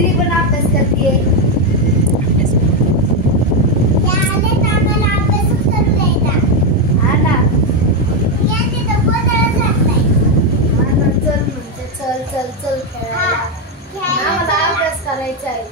दीदी पण अभ्यास करते. चल चल चल खेळायला. मला अभ्यास करायचा आहे.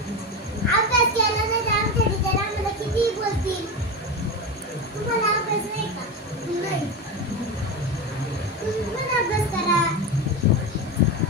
अभ्यास केला नाही तर आमच्या टीचर आम्हाला किती बोलतील. तुम्हाला अभ्यास नाही का? नाही. तुम्ही पण अभ्यास करा.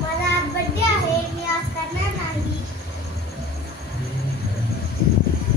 मला बर्थडे आहे, मी आज करणार नाही.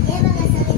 हे बघा सगळे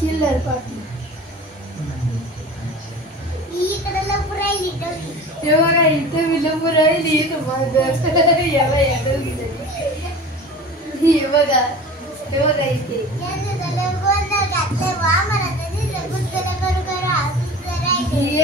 चिल्लर पार्टी. इकडे लवकर राहिली डोली. हे बघा इथे मी लवकर राहिली तुम्हाला. हे बघा हे बघा इथे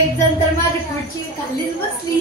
एक जण तर माझी खुर्ची खालीच बसली.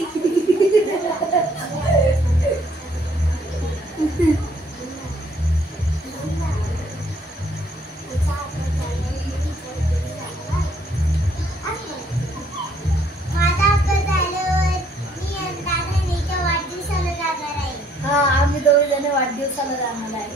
आम्ही दोघे जण वाढदिवसाला जाणार आहे.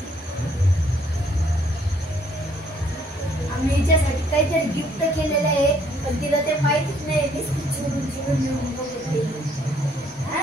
आम्ही हिच्यासाठी काहीतरी गिफ्ट केलेलं आहे, पण तिला ते माहितीच नाही. चिडून बघते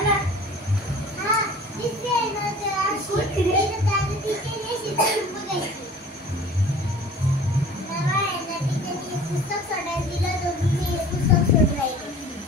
ना.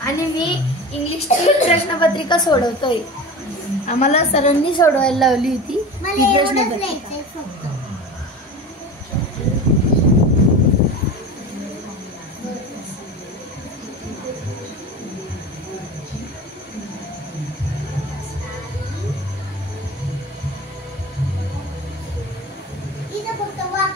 आणि मी इंग्लिशची प्रश्नपत्रिका सोडवतोय. आम्हाला सरांनी सोडवायला लावली होती ती प्रश्नपत्रिका.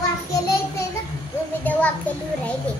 वाक्य लिहायचंय ना, मी ते वाक्य लिहून राहिले.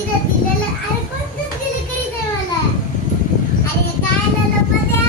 इथं दिलेलं अरे कोणतं दिलं काही नाही मला. अरे काय झालं बघा.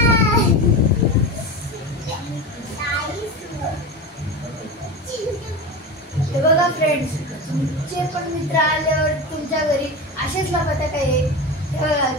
हे बघा फ्रेंड्स, तुमचे पण मित्र आल्यावर तुमच्या घरी असेच लपत्या काय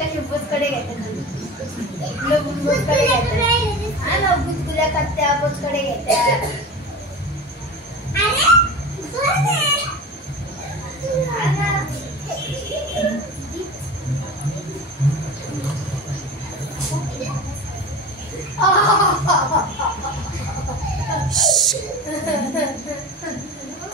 कसे पोचकडे घेतात. पोचकडे घेतात हा ना, गुदगुल्या करत्या, पोचकडे घेत्या.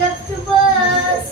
गपचूप बस.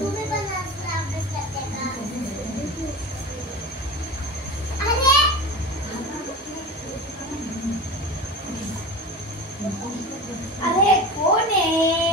तुम्ही पण अभ्यास करते का? अरे कोण आहे?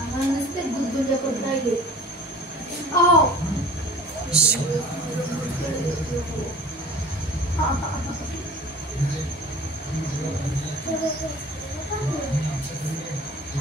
आम्हाला नुसते दूध करत राहिले.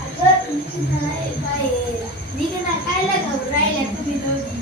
अगं तुम्ही बाहेर निघ ना, काय घाबरून राहिल्या तुम्ही दोघी.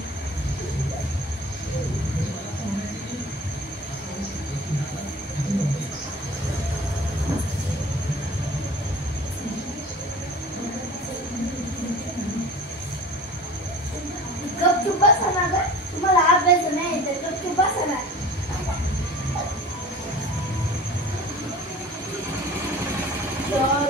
गपचूप बसा ना ग, तुम्हाला अभ्यास नाही तर गपचूप बसा ना.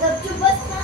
गपचूप बस ना.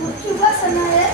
गपचूप बस ना रे.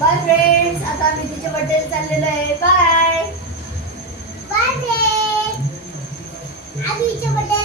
बाय फ्रेंड्स, आता आम्ही तिच्या बर्थडे चाललेलो आहे. बाय बाय फ्रेंड्स, आम्ही तिच्या बर्थडे